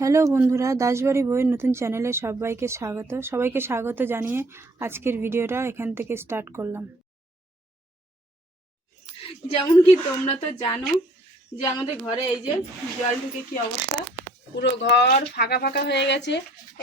Hello বন্ধুরা, দাসবাড়ি বইয়ের নতুন চ্যানেলে সবাইকে স্বাগত জানিয়ে আজকের ভিডিওটা এখান থেকে স্টার্ট করলাম। যেমন কি তোমরা তো জানো যে আমাদের ঘরে এই যে জল ঢুকে কি অবস্থা, পুরো ঘর ফাঁকা ফাঁকা হয়ে গেছে।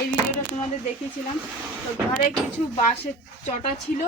এই ভিডিওটা তোমাদের দেখিয়েছিলাম। তো ঘরে কিছু বাঁশের চটা ছিল,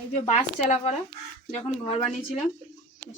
এই যে বাঁশ চালা করা যখন ঘর বানিয়েছিলাম,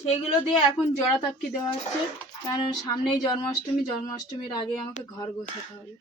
সেইগুলো দিয়ে এখন জোড়া তাপকি দেওয়া হচ্ছে। কারণ সামনেই জন্মাষ্টমীর আগে আমাকে ঘর গোছাতে হবে।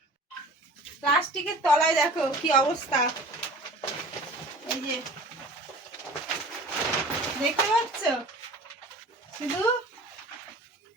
প্লাস্টিকের তলায় দেখো কি অবস্থা, এই যে দেখতে পাচ্ছ, শুধু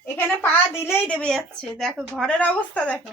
এখানে পা দিলেই দেবে যাচ্ছে। দেখো ঘরের অবস্থা, দেখো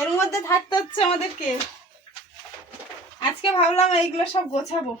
এর মধ্যে থাকতে হচ্ছে আমাদেরকে। আজকে ভাবলাম এইগুলো সব গোছাবো,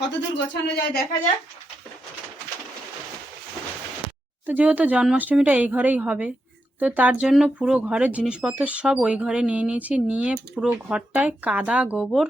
কতদূর গোছানো যায় দেখা যাক। তো যেহেতু জন্মাষ্টমীটা এই ঘরেই হবে, তো তার জন্য পুরো ঘরের জিনিসপত্র সব ওই ঘরে নিয়ে নিয়েছি। নিয়ে পুরো ঘরটায় কাদা গোবর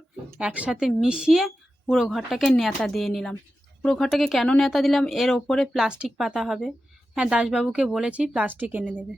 একসাথে মিশিয়ে পুরো ঘরটাকে নেতা দিয়ে নিলাম। পুরো ঘরটাকে কেন নেতা দিলাম, এর ওপরে প্লাস্টিক পাতা হবে। হ্যাঁ, দাসবাবুকে বলেছি প্লাস্টিক এনে দেবে।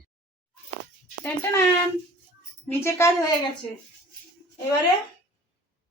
নিচে কাজ হয়ে গেছে, এবারে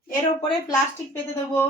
এর ওপরে প্লাস্টিক পেতে দেবো।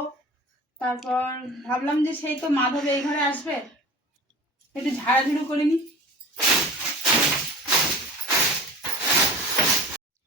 তারপর ভাবলাম যে সেই তো মাধব এই ঘরে আসবে, একটু ঝাড়াঝুড়ো করে নি।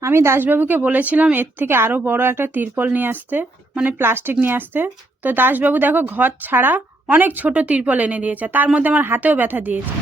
আমি দাসবাবুকে বলেছিলাম এর থেকে আরো বড় একটা তিরপল নিয়ে আসতে, মানে প্লাস্টিক নিয়ে আসতে। তো দাসবাবু দেখো ঘর ছাড়া অনেক ছোট তিরপল এনে দিয়েছে, তার মধ্যে আমার হাতেও ব্যথা দিয়েছে।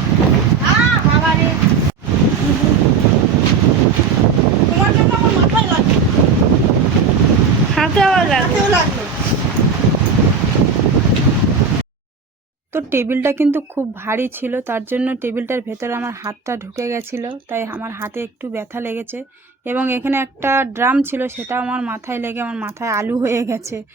তো টেবিলটা কিন্তু খুব ভারী ছিল, তার জন্য টেবিলটার ভেতরে আমার হাতটা ঢুকে গেছিলো, তাই আমার হাতে একটু ব্যথা লেগেছে। এবং এখানে একটা ড্রাম ছিল, সেটাও আমার মাথায় লেগে আমার মাথায় আলু হয়ে গেছে।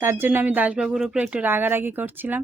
তার জন্য আমি দাসবাবুর উপরে একটু রাগারাগি করছিলাম।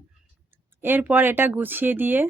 এরপর এটা গুছিয়ে দিয়ে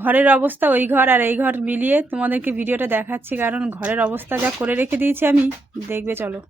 ঘরের অবস্থা, ওই ঘর আর এই ঘর মিলিয়ে তোমাদেরকে ভিডিওটা দেখাচ্ছি, কারণ ঘরের অবস্থা যা করে রেখে দিয়েছি আমি, দেখবে চলো।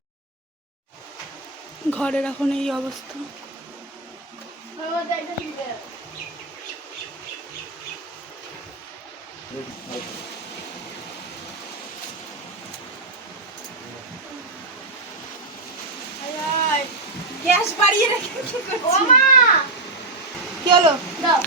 ঘরের এখন এই অবস্থা। গ্যাস বাড়িয়ে রেখে কি হলো?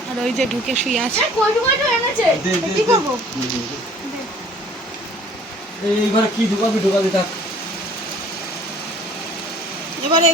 আর ওই যে ঢুকে শুয়ে আছে। কি করবো? এই ঘরে কি ঢুকাবি থাক। এবারে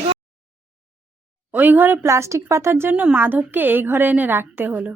ওই ঘরে প্লাস্টিক পাতার জন্য মাধবকে এই ঘরে এনে রাখতে হলো।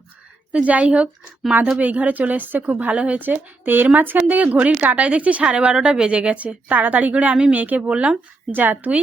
তো যাই হোক, মাধব এই ঘরে চলে এসছে, খুব ভালো হয়েছে। তো এর মাঝখান থেকে ঘড়ির কাঁটায় দেখছি 12:30টা বেজে গেছে। তাড়াতাড়ি করে আমি মেয়েকে বললাম, যা তুই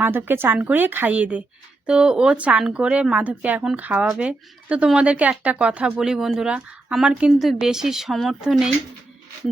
মাধবকে চান করিয়ে খাইয়ে দে। তো ও চান করে মাধবকে এখন খাওয়াবে। তো তোমাদেরকে একটা কথা বলি বন্ধুরা, আমার কিন্তু বেশি সামর্থ্য নেই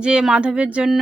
যে মাধবের জন্য,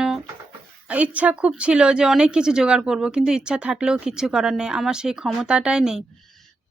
ইচ্ছা খুব ছিল যে অনেক কিছু জোগাড় করব, কিন্তু ইচ্ছা থাকলেও কিচ্ছু করার নেই, আমার সেই ক্ষমতাটাই নেই।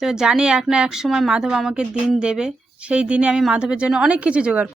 তো জানি এক না এক সময় মাধব আমাকে দিন দেবে, সেই দিনে আমি মাধবের জন্য অনেক কিছু জোগাড়